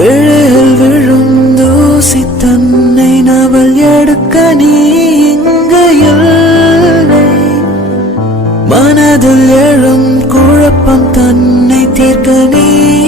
விழில் விழும் தூசி தன்னை நவல் எடுக்க நீ இங்கு இல்லை. மனதில் எழும் குழப்பம் தன்னை தீர்க்க நீ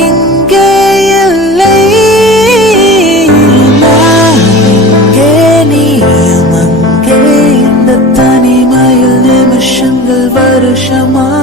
இங்கே இல்லை. நான் இங்கே நீயும் அங்கே, இந்த தனிமையில் நிமிஷங்கள் வருஷமானதேனோ.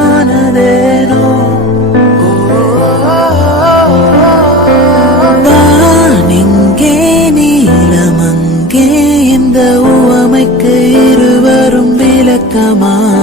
இந்த உவமைக்கு இருவரும் விளக்கமானதேனோ.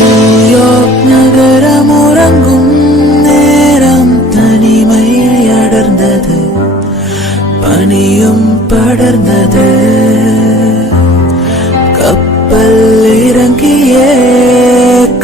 நியூயார்க் நகரம் உறங்கும் நேரம் தனிமை அடர்ந்தது, பனியும் படர்ந்தது. கப்பல் இறங்கியே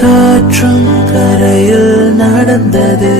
காற்றும் கரையில் நடந்தது.